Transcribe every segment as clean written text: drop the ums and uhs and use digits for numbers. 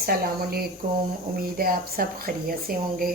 अस्सलामुअलैकुम। उम्मीद है आप सब खैरियत से होंगे।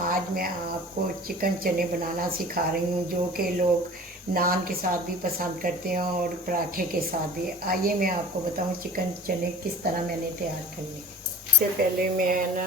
आज मैं आपको चिकन चने बनाना सिखा रही हूँ, जो कि लोग नान के साथ भी पसंद करते हैं और पराठे के साथ भी। आइए मैं आपको बताऊँ चिकन चने किस तरह मैंने तैयार करने। इससे पहले मैं ना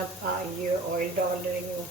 ये ऑयल डाल रही हूँ।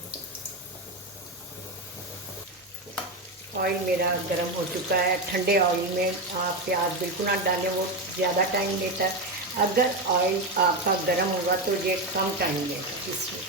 ऑयल मेरा गर्म हो चुका है। ठंडे ऑयल में आप प्याज बिल्कुल ना डालें, वो ज़्यादा टाइम लेता है। अगर ऑयल आपका गर्म होगा तो ये कम टाइम लेगा। इसमें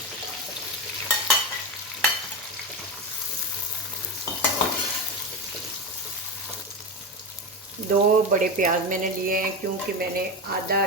दो बड़े प्याज मैंने लिए हैं, क्योंकि मैंने आधा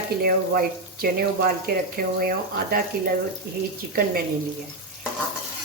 किलो वाइट चने उबाल के रखे हुए हैं, आधा किलो ही चिकन मैंने लिया है।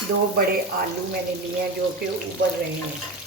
दो बड़े आलू मैंने लिए हैं जो कि उबल रहे हैं।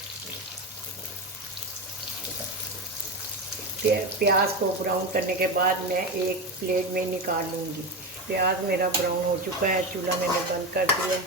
प्याज को ब्राउन करने के बाद मैं एक प्लेट में निकाल लूँगी। प्याज मेरा ब्राउन हो चुका है, चूल्हा मैंने बंद कर दिया है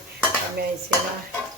और मैं इसे ना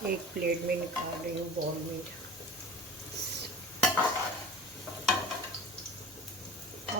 एक प्लेट में निकाल रही हूँ, बाउल में।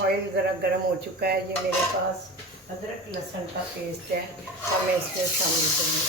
ऑयल ज़रा गर्म हो चुका है। ये मेरे पास अदरक लहसुन का पेस्ट है और मैं इसमें शामिल करूँगी।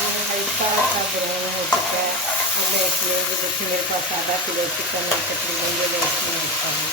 ये हल्का सा ब्राउन हो चुका है और मैं इसमें ये देखिए मेरे पास आधा किलो चिकन है तकरीबन, ये मैं इसमें ऐड कर रही हूँ।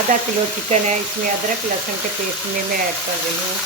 आधा किलो चिकन है, इसमें अदरक लहसुन के पेस्ट में मैं ऐड कर रही हूँ।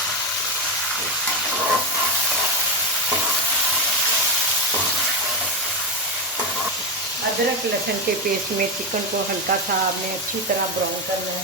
अदरक लहसुन के पेस्ट में चिकन को हल्का सा आपने अच्छी तरह ब्राउन करना है।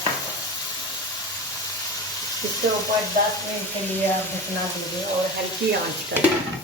इसके ऊपर 10 मिनट के लिए आप ढकना दीजिए और हल्की आंच करें।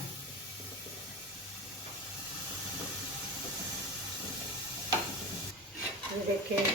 देखें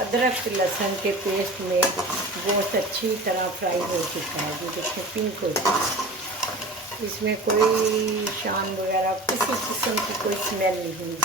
अदरक लहसुन के पेस्ट में गोश्त अच्छी तरह फ्राई हो चुका है। ये देखें पिंक हो चुका है, इसमें कोई शान वगैरह किसी किस्म की कोई स्मेल नहीं है।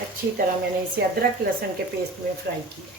अच्छी तरह मैंने इसे अदरक लहसुन के पेस्ट में फ्राई किया।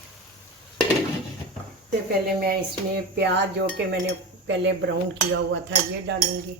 इससे पहले मैं इसमें प्याज जो कि मैंने पहले ब्राउन किया हुआ था ये डालूँगी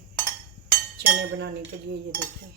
चने बनाने के लिए। ये देखिए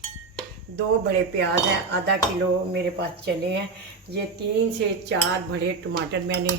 दो बड़े प्याज हैं, आधा किलो मेरे पास चने हैं। ये 3 से 4 बड़े टमाटर मैंने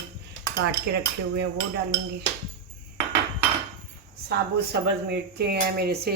काट के रखे हुए हैं, वो डालूँगी। साबुत सब्ज़ मिर्चें हैं मेरे से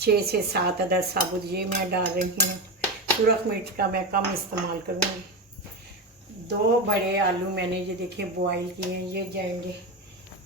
6 से 7 अदद साबुत, ये मैं डाल रही हूँ। सुरख मिर्च का मैं कम इस्तेमाल करूँगी। 2 बड़े आलू मैंने ये देखें बॉईल किए हैं, ये जाएंगे।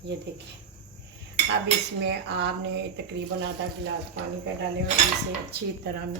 ये देखें अब इसमें आपने तकरीबन आधा गिलास पानी का डाले हुए, इसे अच्छी तरह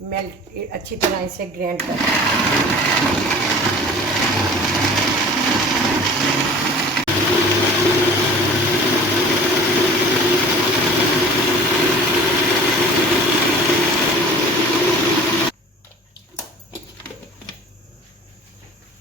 अच्छी तरह इसे ग्राइंड कर।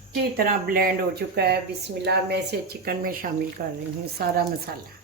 अच्छी तरह ब्लेंड हो चुका है। बिस्मिल्लाह, मैं इसे चिकन में शामिल कर रही हूँ सारा मसाला।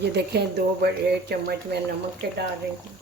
ये देखें 2 बड़े चम्मच मैं नमक के डाल रही हूँ।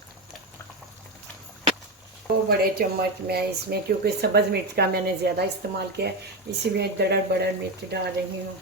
2 बड़े चम्मच मैं इसमें, क्योंकि सब्ज़ मिर्च का मैंने ज़्यादा इस्तेमाल किया है, इसमें दड़ड़ बड़ड़ मिर्च डाल रही हूँ।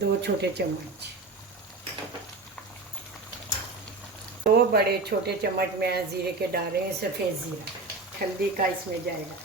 2 छोटे चम्मच, 2 बड़े छोटे चम्मच मैं ज़ीरे के डाल रही हूँ। सफ़ेद ज़ीरा हल्दी का इसमें जाएगा।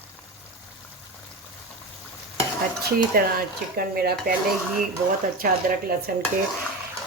अच्छी तरह चिकन मेरा पहले ही बहुत अच्छा अदरक लहसुन के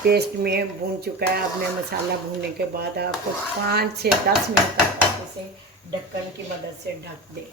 पेस्ट में भून चुका है। अब मैं मसाला भूनने के बाद आपको 5 से 10 मिनट तक आप इसे ढक्कन की मदद से ढक दें।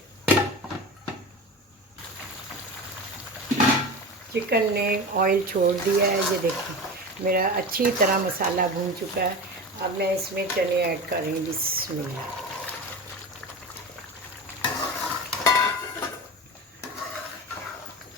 चिकन ने ऑयल छोड़ दिया है। ये देखिए मेरा अच्छी तरह मसाला भून चुका है। अब मैं इसमें चने ऐड कर रही हूँ। बिस्मिल्लाह।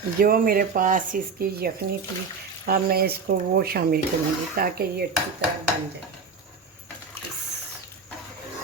जो मेरे पास इसकी यखनी थी, अब मैं इसको वो शामिल करूँगी ताकि ये अच्छी तरह बन जाए।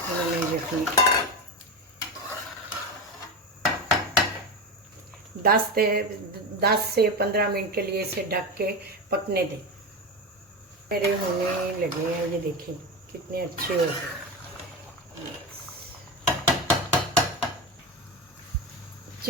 मैंने यखनी 10 से 15 मिनट के लिए इसे ढक के पकने दें। मेरे होने लगे हैं, ये देखें कितने अच्छे हो गए।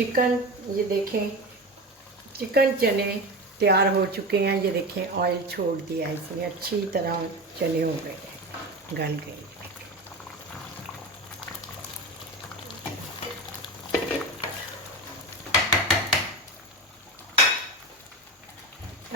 चिकन, ये देखें चिकन चने तैयार हो चुके हैं। ये देखें ऑयल छोड़ दिया है इसने, अच्छी तरह चने हो गए हैं, गल गए।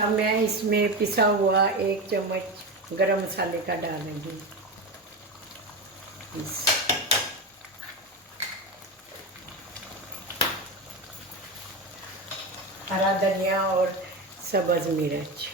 अब मैं इसमें पिसा हुआ 1 चम्मच गरम मसाले का डाल रही हूँ। हरा धनिया और सब्ज़ मिर्च।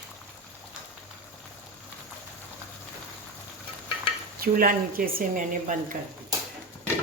चूल्हा नीचे से मैंने बंद कर दिया।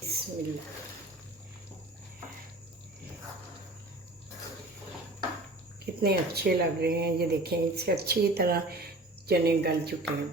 बिस्मिल्लाह। कितने अच्छे लग रहे हैं, ये देखें इससे अच्छी तरह चने गल चुके हैं।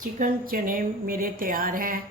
चिकन चने मेरे तैयार हैं।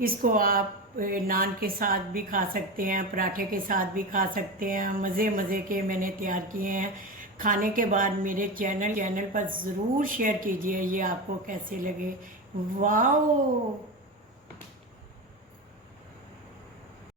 इसको आप नान के साथ भी खा सकते हैं, पराठे के साथ भी खा सकते हैं। मज़े के मैंने तैयार किए हैं। खाने के बाद मेरे चैनल पर ज़रूर शेयर कीजिए ये आपको कैसे लगे। वाओ!